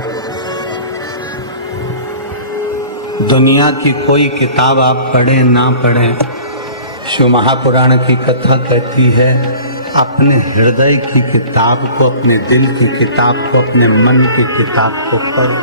दुनिया की कोई किताब आप पढ़ें ना पढ़ें, शिव महापुराण की कथा कहती है अपने हृदय की किताब को, अपने दिल की किताब को, अपने मन की किताब को पढ़ो।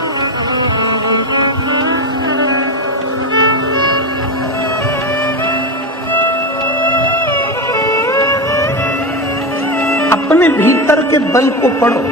अपने भीतर के बल को पढ़ो।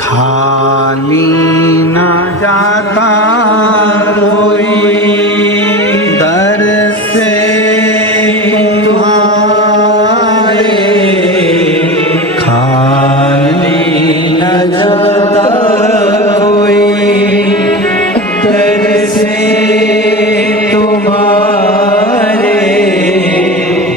खाली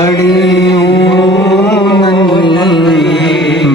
घड़ियों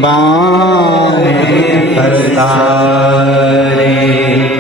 बाहें पसारे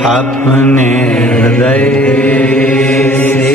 अपने हृदय से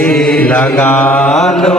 लगा लो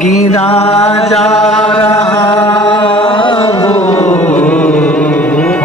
गिरा जा रहा हो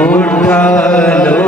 उठा लो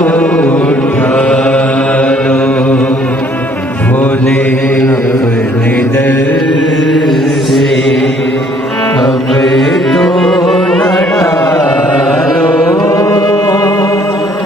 भोले अपने दर से अब तो न टालो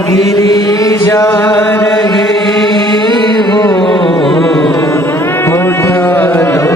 गिरी जा रहे हो उठा लो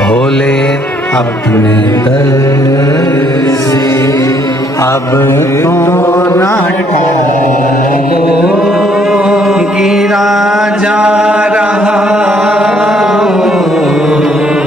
भोले अपने दर से अब तो न टालो गिरा जा रहा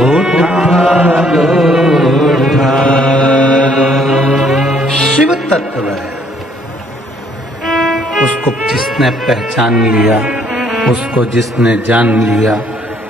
उठा लो शिव तत्व है। उसको जिसने पहचान लिया, उसको जिसने जान लिया,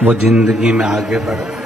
वो जिंदगी में आगे बढ़ गया।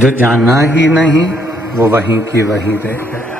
जो जाना ही नहीं वो वहीं की वहीं रह गया।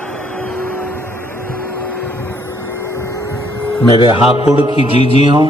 मेरे हापुड़ की जीजियों,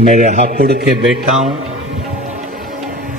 मेरे हापुड़ के बेटाओं,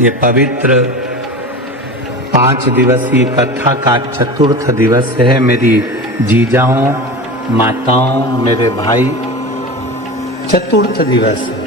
ये पवित्र 5 दिवसीय कथा का चतुर्थ दिवस है। मेरी जीजाओं, माताओं, मेरे भाई, चतुर्थ दिवस है।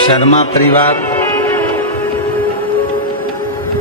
शर्मा परिवार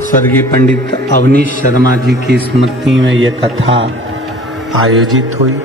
स्वर्गीय पंडित अवनीश शर्मा जी की स्मृति में यह कथा आयोजित हुई।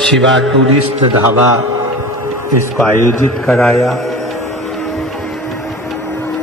शिवा टूरिस्ट ढाबा इसको आयोजित कराया।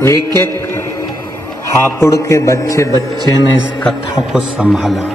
एक एक हापुड़ के बच्चे ने इस कथा को संभाला।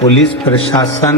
पुलिस प्रशासन,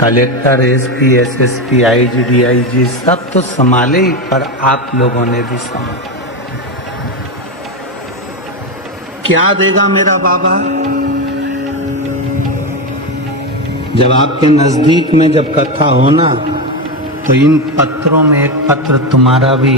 collector, SP, SSP, IG, DIG सब तो संभाले ही, पर आप लोगों ने भी संभाला। क्या देगा मेरा बाबा? जब आपके नजदीक में जब कथा हो ना, तो इन पत्रों में एक पत्र तुम्हारा भी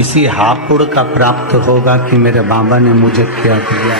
इसी हापुड़ का प्राप्त होगा कि मेरे बाबा ने मुझे क्या दिया।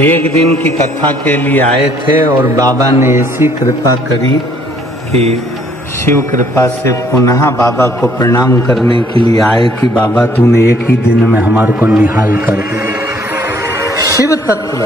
एक दिन की कथा के लिए आए थे और बाबा ने ऐसी कृपा करी कि शिव कृपा से पुनः बाबा को प्रणाम करने के लिए आए कि बाबा तूने एक ही दिन में हमारे को निहाल कर दिया। शिव तत्व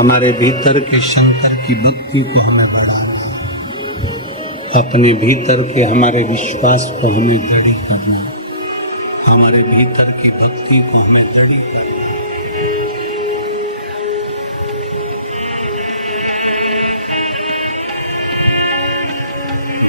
हमारे भीतर के शंकर की भक्ति को हमें बढ़ाना, अपने भीतर के हमारे विश्वास को हमें दृढ़ करना, हमारे भीतर की भक्ति को हमें दृढ़ करना।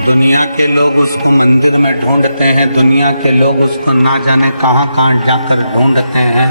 दुनिया के लोग उसको मंदिर में ढूंढते हैं, दुनिया के लोग उसको ना जाने कहां कहां जाकर ढूंढते हैं।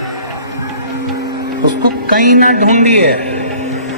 उसको कहीं ना ढूंढिए,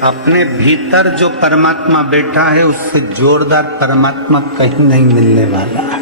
अपने भीतर जो परमात्मा बैठा है उससे जोरदार परमात्मा कहीं नहीं मिलने वाला है।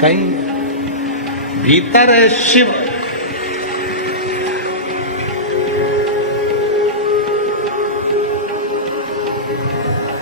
कहीं भीतर है शिव।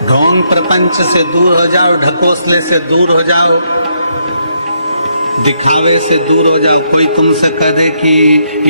ढोंग प्रपंच से दूर हो जाओ, ढकोसले से दूर हो जाओ, दिखावे से दूर हो जाओ। कोई तुमसे कह दे कि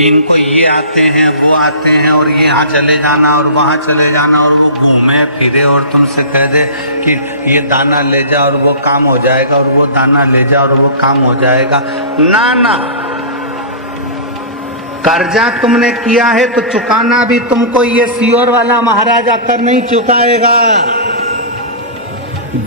इनको ये आते हैं, वो आते हैं, और ये यहाँ चले जाना और वहां चले जाना, और वो घूमे फिरे और तुमसे कह दे कि ये दाना ले जा और वो काम हो जाएगा, और वो दाना ले जा और वो काम हो जाएगा। ना ना, कर्जा तुमने किया है तो चुकाना भी तुमको ये सियोर वाला महाराज आकर नहीं चुकाएगा।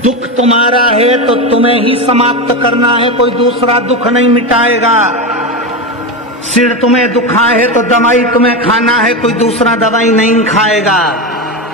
दुख तुम्हारा है तो तुम्हें ही समाप्त करना है, कोई दूसरा दुख नहीं मिटाएगा। सिर तुम्हें दुखा है तो दवाई तुम्हें खाना है, कोई दूसरा दवाई नहीं खाएगा।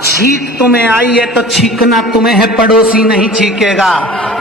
छींक तुम्हें आई है तो छींकना तुम्हें है, पड़ोसी नहीं छींकेगा।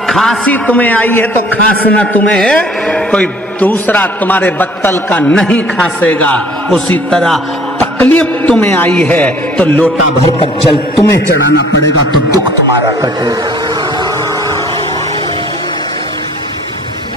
खांसी तुम्हें आई है तो खांसना तुम्हें है, कोई दूसरा तुम्हारे बत्तल का नहीं खांसेगा। उसी तरह तकलीफ तुम्हें आई है तो लोटा भरकर जल तुम्हें चढ़ाना पड़ेगा, तो दुख तुम्हारा कटेगा।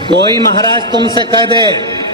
कोई महाराज तुमसे कह दे,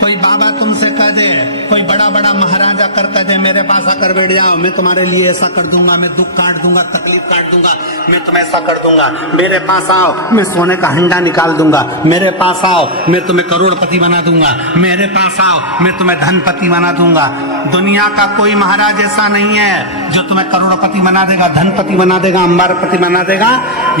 कोई बाबा तुमसे कह दे, कोई बड़ा बड़ा महाराज आकर कह दे मेरे पास आकर बैठ जाओ, मैं तुम्हारे लिए ऐसा कर दूंगा, मैं दुख काट दूंगा, तकलीफ काट दूंगा, मैं तुम्हें ऐसा कर दूंगा। मेरे पास आओ, मैं सोने का हंडा निकाल दूंगा। मेरे पास आओ, मैं तुम्हें करोड़पति बना दूंगा। मेरे पास आओ, मैं तुम्हें धनपति बना दूंगा। दुनिया का कोई महाराज ऐसा नहीं है जो तुम्हें करोड़पति बना देगा, धनपति बना देगा, अंबारपति बना देगा,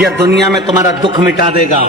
या दुनिया में तुम्हारा दुख मिटा देगा।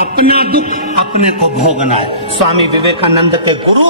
अपना दुख अपने को भोगना है। स्वामी विवेकानंद के गुरु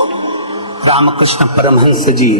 रामकृष्ण परमहंस जी,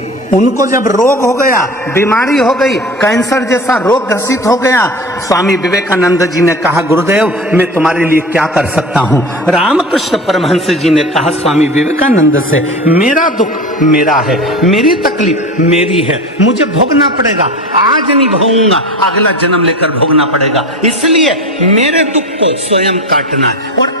उनको जब रोग हो गया, बीमारी हो गई, कैंसर जैसा रोग ग्रसित हो गया, स्वामी विवेकानंद जी ने कहा गुरुदेव मैं तुम्हारे लिए क्या कर सकता हूँ। रामकृष्ण परमहंस जी ने कहा स्वामी विवेकानंद से, मेरा दुख मेरा है, मेरी तकलीफ मेरी है, मुझे भोगना पड़ेगा। आज नहीं भोगूंगा, अगला जन्म लेकर भोगना पड़ेगा। इसलिए मेरे दुख को स्वयं काटना है, और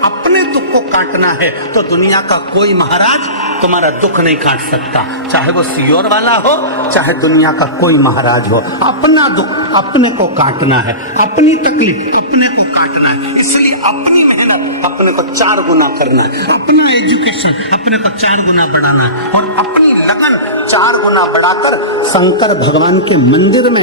अपने दुख को काटना है तो दुनिया का कोई महाराज तुम्हारा दुख नहीं काट सकता, चाहे वो सियोर वाला हो, चाहे दुनिया का कोई महाराज हो। अपना दुख अपने को काटना है, अपनी तकलीफ अपने को काटना है। इसलिए अपनी मेहनत अपने को 4 गुना करना है, अपना एजुकेशन अपने को 4 गुना बढ़ाना है, और अपनी लगन 4 गुना बढ़ाकर शंकर भगवान के मंदिर में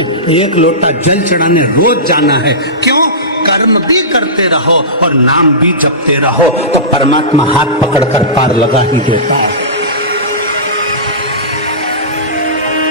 1 लोटा जल चढ़ाने रोज जाना है। क्यों? कर्म भी करते रहो और नाम भी जपते रहो, तो परमात्मा हाथ पकड़कर पार लगा ही देता है।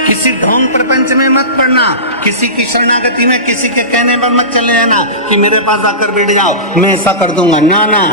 किसी ढोंग प्रपंच में मत पड़ना, किसी की शरणागति में, किसी के कहने पर मत चले जाना कि मेरे पास आकर बैठ जाओ, मैं ऐसा कर दूंगा। ना ना,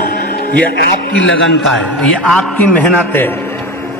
ये आपकी लगन का है, ये आपकी मेहनत है।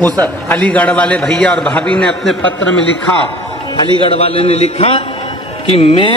उस अलीगढ़ वाले भैया और भाभी ने अपने पत्र में लिखा, अलीगढ़ वाले ने लिखा कि मैं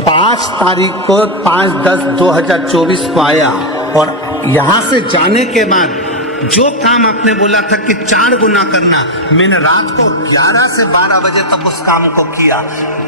5 तारीख को 5/10/2024 को आया, और यहां से जाने के बाद जो काम आपने बोला था कि 4 गुना करना, मैंने रात को 11 से 12 बजे तक उस काम को किया।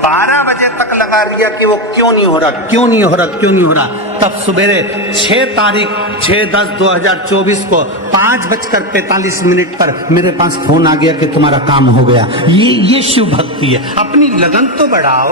12 बजे तक लगा दिया कि वो क्यों नहीं हो रहा, क्यों नहीं हो रहा, क्यों नहीं हो रहा। तब सवेरे 6 तारीख 6/10/2024 को 5:45 पर मेरे पास फोन आ गया कि तुम्हारा काम हो गया। ये शिव भक्ति है। अपनी लगन तो बढ़ाओ,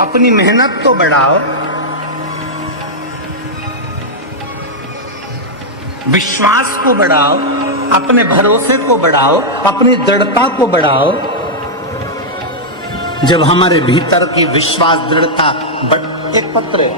अपनी मेहनत तो बढ़ाओ, विश्वास को बढ़ाओ, अपने भरोसे को बढ़ाओ, अपनी दृढ़ता को बढ़ाओ। जब हमारे भीतर की विश्वास दृढ़ता बढ़। एक पत्र है,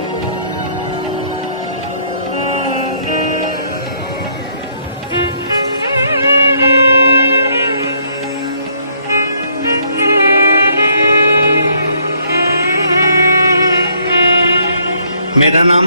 मेरा नाम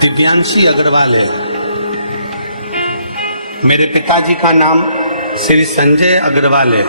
दिव्यांशी अग्रवाल है। मेरे पिताजी का नाम श्री संजय अग्रवाल है।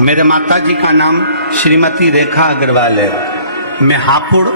मेरे माताजी का नाम श्रीमती रेखा अग्रवाल है। मैं हापुड़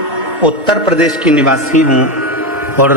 उत्तर प्रदेश की निवासी हूँ और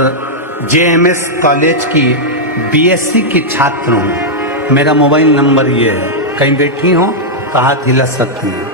JMS कॉलेज की BSc की छात्र हूँ। मेरा मोबाइल नंबर ये है, कहीं बैठी हो तो हाथ हिला सकती हैं।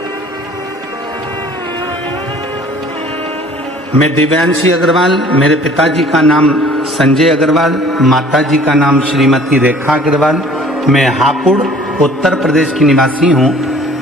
मैं दिव्यांशी अग्रवाल, मेरे पिताजी का नाम संजय अग्रवाल, माताजी का नाम श्रीमती रेखा अग्रवाल। मैं हापुड़ उत्तर प्रदेश की निवासी हूँ।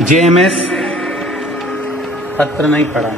JMS पत्र नहीं पढ़ा,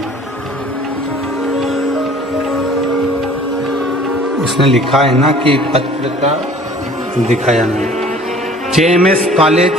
उसने लिखा है ना कि पत्र का दिखाया नहीं। JMS कॉलेज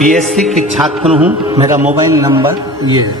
BSc की छात्र हूँ। मेरा मोबाइल नंबर ये है।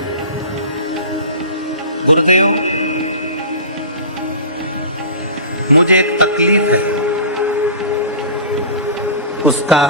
गुरुदेव, मुझे एक तकलीफ है, उसका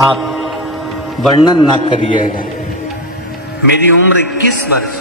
आप वर्णन ना करिएगा। मेरी उम्र 21 वर्ष,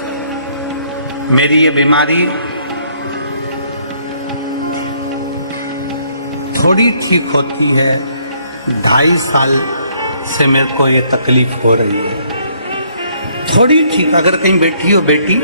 मेरी ये बीमारी थोड़ी ठीक होती है, 2.5 साल से मेरे को ये तकलीफ हो रही है थोड़ी ठीक। अगर कहीं बैठी हो बेटी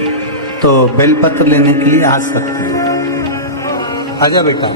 तो बेलपत्र लेने के लिए आ सकते हो। आजा बेटा,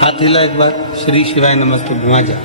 हाथ हिला एक बार, श्री शिवाय नमस्ते। आ जा।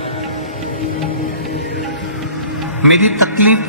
मेरी तकलीफ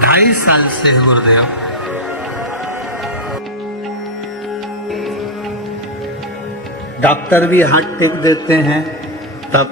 2.5 साल से हो रही है। डॉक्टर भी हाथ टेक देते हैं, तब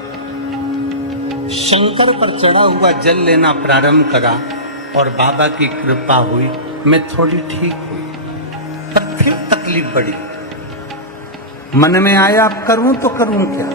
शंकर पर चढ़ा हुआ जल लेना प्रारंभ करा और बाबा की कृपा हुई, मैं थोड़ी ठीक हुई। पर फिर तकलीफ बढ़ी, मन में आया अब करूं तो करूं क्या।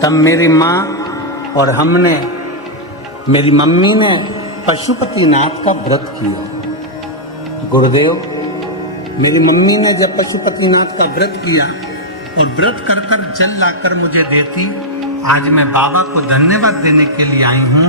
तब मेरी माँ और मेरी मम्मी ने पशुपतिनाथ का व्रत किया। गुरुदेव, मेरी मम्मी ने जब पशुपतिनाथ का व्रत किया और व्रत कर कर जल लाकर मुझे देती, आज मैं बाबा को धन्यवाद देने के लिए आई हूँ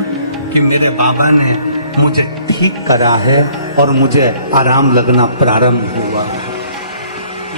कि मेरे बाबा ने मुझे ठीक करा है और मुझे आराम लगना प्रारंभ हुआ है।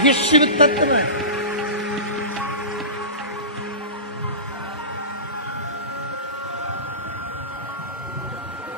ये शिव तत्व है।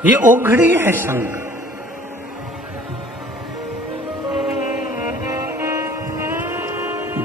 ये ओघड़ी है शंकर।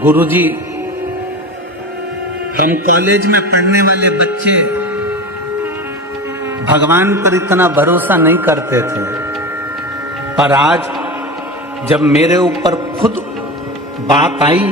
गुरुजी, हम कॉलेज में पढ़ने वाले बच्चे भगवान पर इतना भरोसा नहीं करते थे, पर आज जब मेरे ऊपर खुद बात आई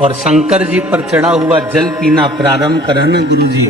और शंकर जी पर चढ़ा हुआ जल पीना प्रारंभ करा ना गुरुजी,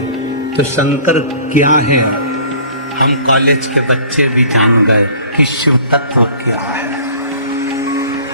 तो शंकर क्या है हम कॉलेज के बच्चे भी जान गए कि शिव तत्व क्या है।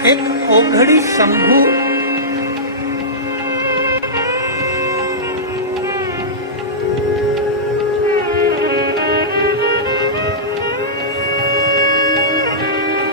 एक ओघड़ी शंभू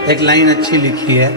एक लाइन अच्छी लिखी है,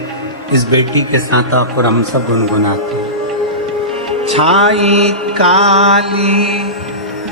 इस बेटी के साथ आप और हम सब गुनगुनाते हैं। छाई काली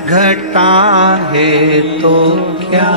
घटा है तो क्या,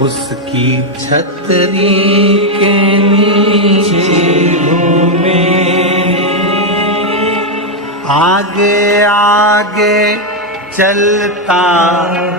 उसकी छतरी के नीचे घूमे, आगे आगे चलता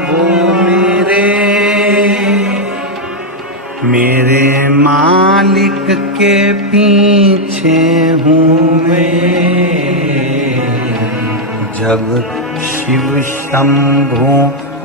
वो मेरे मालिक के पीछे हूँ मैं। जब शिव शंभू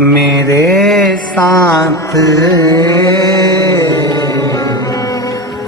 मेरे साथ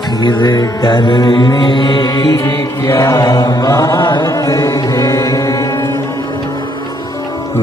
फिर डरने की क्या बात है।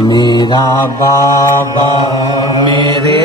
मेरा बाबा मेरे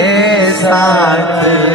साथ फिर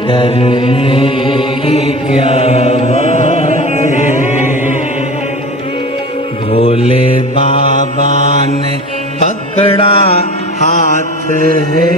डरने की क्या बात है। भोले बाबा ने पकड़ा हाथ है,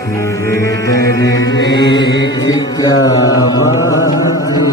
फिर डरने की क्या बात है।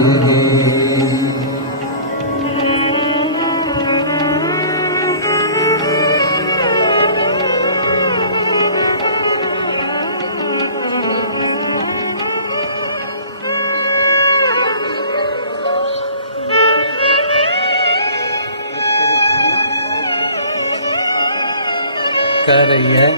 कह रही है,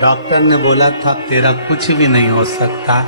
डॉक्टर ने बोला था तेरा कुछ भी नहीं हो सकता,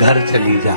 घर चली जा।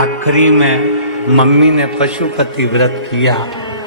आखिरी में मम्मी ने पशुपति व्रत किया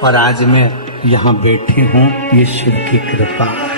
और आज मैं यहाँ बैठी हूँ, ये शिव की कृपा है।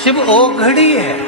शिव ओघड़ी है,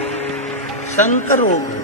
शंकर ओघड़ी।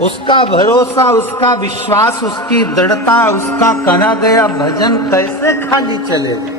उसका भरोसा, उसका विश्वास, उसकी दृढ़ता, उसका करा गया भजन कैसे खाली चलेगा।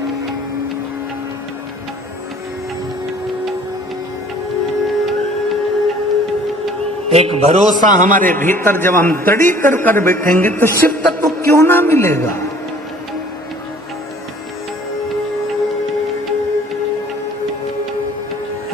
एक भरोसा हमारे भीतर जब हम दृढ़ी कर बैठेंगे तो शिव तत्व क्यों ना मिलेगा।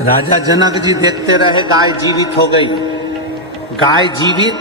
राजा जनक जी देखते रहे, गाय जीवित हो गई। गाय जीवित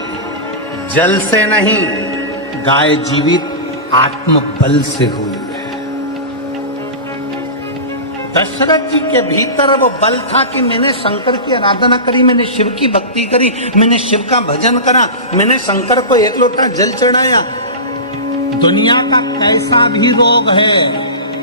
जल से नहीं, गाय जीवित आत्म बल से हुई है। दशरथ जी के भीतर वो बल था कि मैंने शंकर की आराधना करी, मैंने शिव की भक्ति करी, मैंने शिव का भजन करा, मैंने शंकर को एक लोटा जल चढ़ाया। दुनिया का कैसा भी रोग है,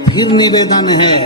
फिर निवेदन है,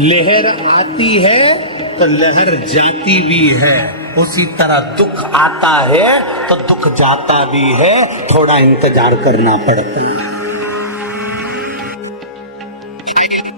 लहर आती है तो लहर जाती भी है, उसी तरह दुख आता है तो दुख जाता भी है, थोड़ा इंतजार करना पड़ता है।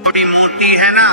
बड़ी मोटी है ना,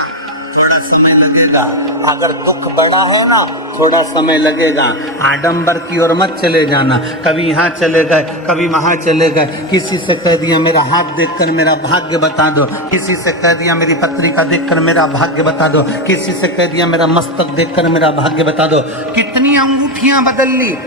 थोड़ा समय लगेगा, अगर दुख बड़ा है ना थोड़ा समय लगेगा। आडंबर की ओर मत चले जाना, कभी यहाँ चले गए कभी वहां चले गए, किसी से कह दिया मेरा हाथ देखकर मेरा भाग्य बता दो, किसी से कह दिया मेरी पत्रिका देखकर मेरा भाग्य बता दो, किसी से कह दिया मेरा मस्तक देखकर मेरा भाग्य बता दो। कितनी अंगूठियां बदल ली,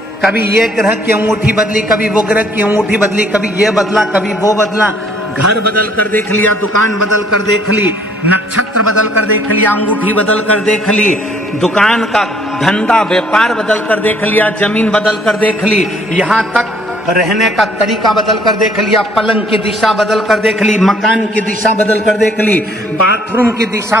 कभी ये ग्रह की अंगूठी बदली, कभी वो ग्रह की अंगूठी बदली, कभी ये बदला कभी वो बदला, घर बदल कर देख लिया, दुकान बदल कर देख ली, नक्षत्र बदल कर देख लिया, अंगूठी बदल कर देख ली, दुकान का धंधा व्यापार बदल कर देख लिया, जमीन बदल कर देख ली, यहाँ तक रहने का तरीका बदल कर देख लिया, पलंग की दिशा बदल कर देख ली, मकान की दिशा बदल कर देख ली, बाथरूम की दिशा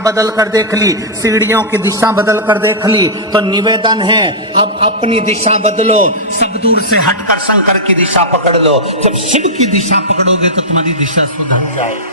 बदल कर देख ली, सीढ़ियों की दिशा बदल कर देख ली। तो निवेदन है अब अपनी दिशा बदलो, सब दूर से हटकर शंकर की दिशा पकड़ लो। जब शिव की दिशा पकड़ोगे तो तुम्हारी दिशा सुधर जाएगी।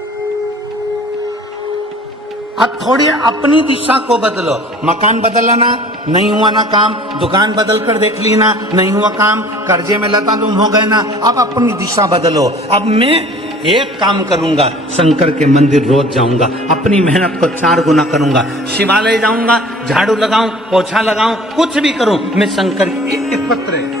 अब थोड़ी अपनी दिशा को बदलो। मकान बदला ना, नहीं हुआ ना काम, दुकान बदल कर देख ली ना, नहीं हुआ काम, कर्जे में लतादुम हो गए ना, अब अपनी दिशा बदलो। अब मैं एक काम करूंगा, शंकर के मंदिर रोज जाऊंगा, अपनी मेहनत को 4 गुना करूंगा, शिवालय जाऊंगा, झाड़ू लगाऊं, पोछा लगाऊं, कुछ भी करूं, मैं शंकर एक पत्र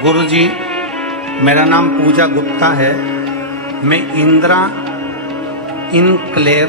गुरुजी, मेरा नाम पूजा गुप्ता है। मैं इंदिरा इनक्लेव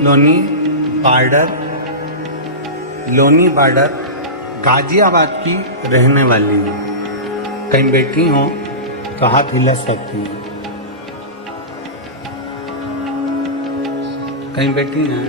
लोनी बार्डर गाजियाबाद की रहने वाली हूँ। कहीं बैठी हो तो हाथ हिला सकती हूँ, कहीं बैठी हैं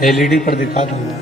एलईडी पर दिखा दूंगा,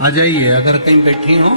आ जाइए। अगर कहीं बैठी हो,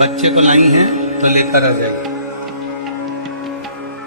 बच्चे को लाई हैं तो लेकर आ जाइए।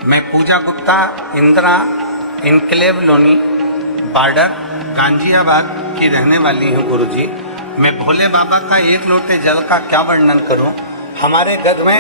मैं पूजा गुप्ता इंदिरा इनक्लेव लोनी बार्डर गाजियाबाद की रहने वाली हूँ। गुरुजी, मैं भोले बाबा का 1 लोटे जल का क्या वर्णन करूं। हमारे घर में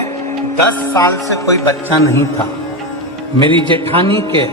10 साल से कोई बच्चा नहीं था। मेरी जेठानी के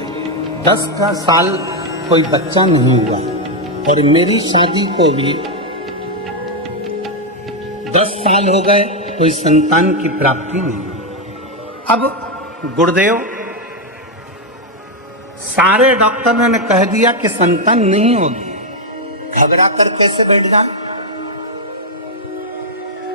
10 का साल कोई बच्चा नहीं हुआ और मेरी शादी को भी 10 साल हो गए, कोई संतान की प्राप्ति नहीं। अब गुरुदेव, सारे डॉक्टरों ने कह दिया कि संतान नहीं होगी, घबरा कर कैसे बैठ जाए।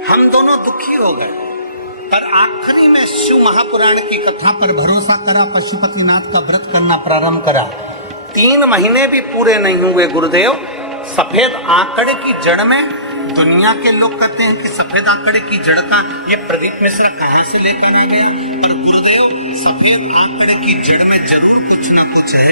हम दोनों दुखी हो गए, पर आखिरी में शिव महापुराण की कथा पर भरोसा करा, पशुपतिनाथ का व्रत करना प्रारंभ करा। 3 महीने भी पूरे नहीं हुए गुरुदेव, सफेद आंकड़े की जड़ में, दुनिया के लोग कहते हैं कि सफेद आंकड़े की जड़ का ये प्रदीप मिश्रा कहां से लेकर आ गया, पर गुरुदेव सफेद आंकड़े की जड़ में जरूर कुछ ना कुछ है।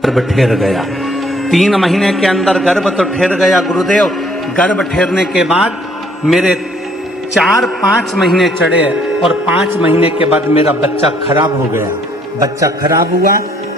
गर्भ ठहर गया, 3 महीने के अंदर गर्भ तो ठहर गया गुरुदेव। गर्भ ठहरने के बाद मेरे 4-5 महीने चढ़े और 5 महीने के बाद मेरा बच्चा खराब हो गया। बच्चा खराब हुआ,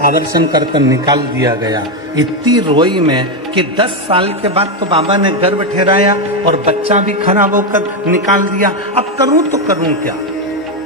आवर्षण कर निकाल दिया गया। इतनी रोई में कि 10 साल के बाद तो बाबा ने गर्भ ठहराया और बच्चा भी खराब होकर निकाल दिया। अब करूं तो करूं क्या।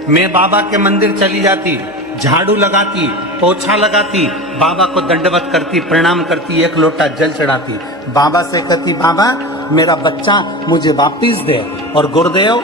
मैं बाबा के मंदिर चली जाती, झाड़ू लगाती, पोछा लगाती, बाबा को दंडवत करती, प्रणाम करती, 1 लोटा जल चढ़ाती, बाबा से कहती बाबा मेरा बच्चा मुझे वापिस दे। और गुरुदेव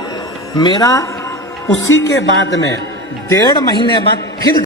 मेरा उसी के बाद में 1.5 महीने बाद फिर